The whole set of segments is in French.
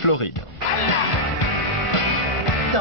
Floride.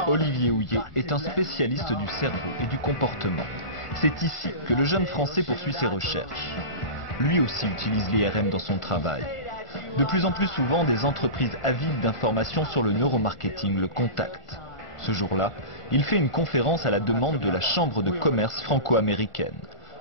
Olivier Houillet est un spécialiste du cerveau et du comportement. C'est ici que le jeune Français poursuit ses recherches. Lui aussi utilise l'IRM dans son travail. De plus en plus souvent, des entreprises avides d'informations sur le neuromarketing le contactent. Ce jour-là, il fait une conférence à la demande de la Chambre de commerce franco-américaine.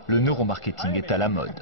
Le neuromarketing est à la mode.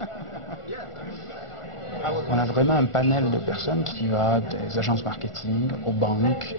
On a vraiment un panel de personnes qui va des agences marketing aux banques.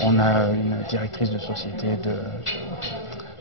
On a une directrice de société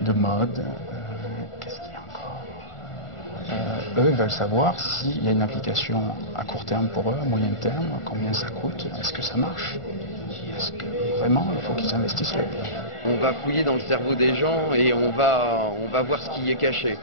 de mode. Qu'est-ce qu'il y a encore? Eux veulent savoir s'il y a une application à court terme pour eux, à moyen terme, combien ça coûte, est-ce que ça marche? Est-ce que vraiment il faut qu'ils investissent là-dedans? On va fouiller dans le cerveau des gens et on va voir ce qui y est caché.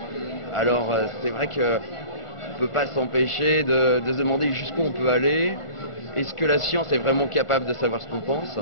Alors c'est vrai que on ne peut pas s'empêcher de se demander jusqu'où on peut aller. Est-ce que la science est vraiment capable de savoir ce qu'on pense?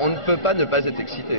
On ne peut pas ne pas être excité.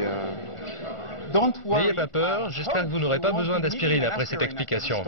N'ayez pas peur, j'espère que vous n'aurez pas besoin d'aspirine après cette explication.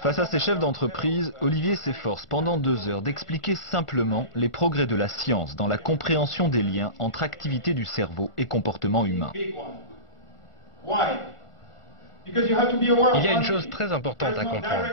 Face à ces chefs d'entreprise, Olivier s'efforce pendant 2 heures d'expliquer simplement les progrès de la science dans la compréhension des liens entre activité du cerveau et comportement humain. Il y a une chose très importante à comprendre.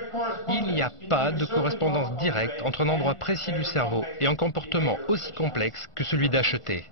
Il n'y a pas de correspondance directe entre un endroit précis du cerveau et un comportement aussi complexe que celui d'acheter.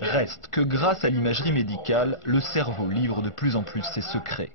Reste que grâce à l'imagerie médicale, le cerveau livre de plus en plus ses secrets.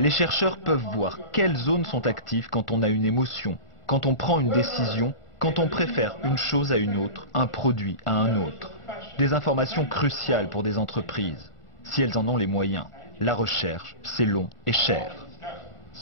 Les chercheurs peuvent voir quelles zones sont actives quand on a une émotion, quand on prend une décision, quand on préfère une chose à une autre, un produit à un autre. Des informations cruciales pour des entreprises, si elles en ont les moyens. La recherche, c'est long et cher.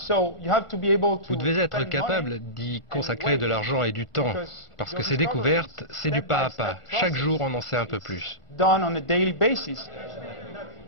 Vous devez être capable d'y consacrer de l'argent et du temps, parce que ces découvertes, c'est du pas à pas. Chaque jour, on en sait un peu plus.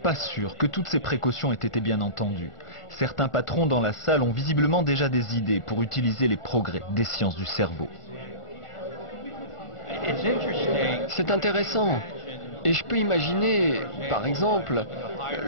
Pas sûr que toutes ces précautions aient été bien entendues. Certains patrons dans la salle ont visiblement déjà des idées pour utiliser les progrès des sciences du cerveau. C'est intéressant. Et je peux imaginer, par exemple,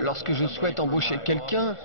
lorsque je souhaite embaucher quelqu'un,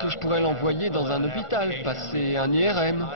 que je pourrais l'envoyer dans un hôpital, passer un IRM.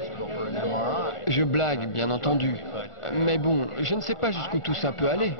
Je blague, bien entendu. Mais bon, je ne sais pas jusqu'où tout ça peut aller.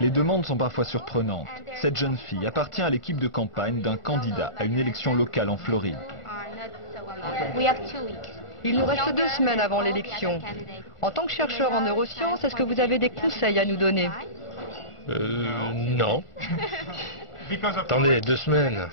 Les demandes sont parfois surprenantes. Cette jeune fille appartient à l'équipe de campagne d'un candidat à une élection locale en Floride. Il nous reste 2 semaines avant l'élection. En tant que chercheur en neurosciences, est-ce que vous avez des conseils à nous donner? Non. Attendez, 2 semaines.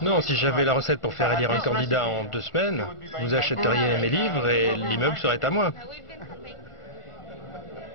Non, si j'avais la recette pour faire élire un candidat en 2 semaines, vous achèteriez mes livres et l'immeuble serait à moi.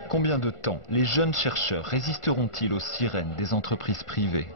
Combien de temps les jeunes chercheurs résisteront-ils aux sirènes des entreprises privées?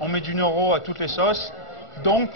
On met du neuro à toutes les sauces. Donc,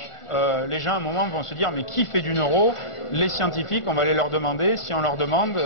les gens à un moment vont se dire, mais qui fait du neuro? Les scientifiques, on va aller leur demander. Si on leur demande,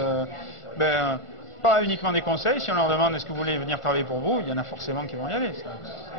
pas uniquement des conseils, si on leur demande, est-ce que vous voulez venir travailler pour vous? Il y en a forcément qui vont y aller. Ça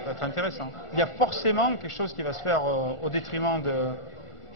va être intéressant. Il y a forcément quelque chose qui va se faire au détriment de...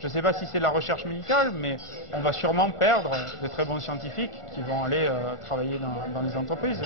Je ne sais pas si c'est de la recherche médicale, mais on va sûrement perdre de très bons scientifiques qui vont aller travailler dans les entreprises.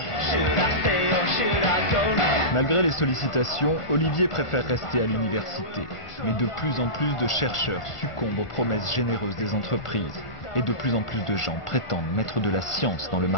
Malgré les sollicitations, Olivier préfère rester à l'université. Mais de plus en plus de chercheurs succombent aux promesses généreuses des entreprises. Et de plus en plus de gens prétendent mettre de la science dans le marché.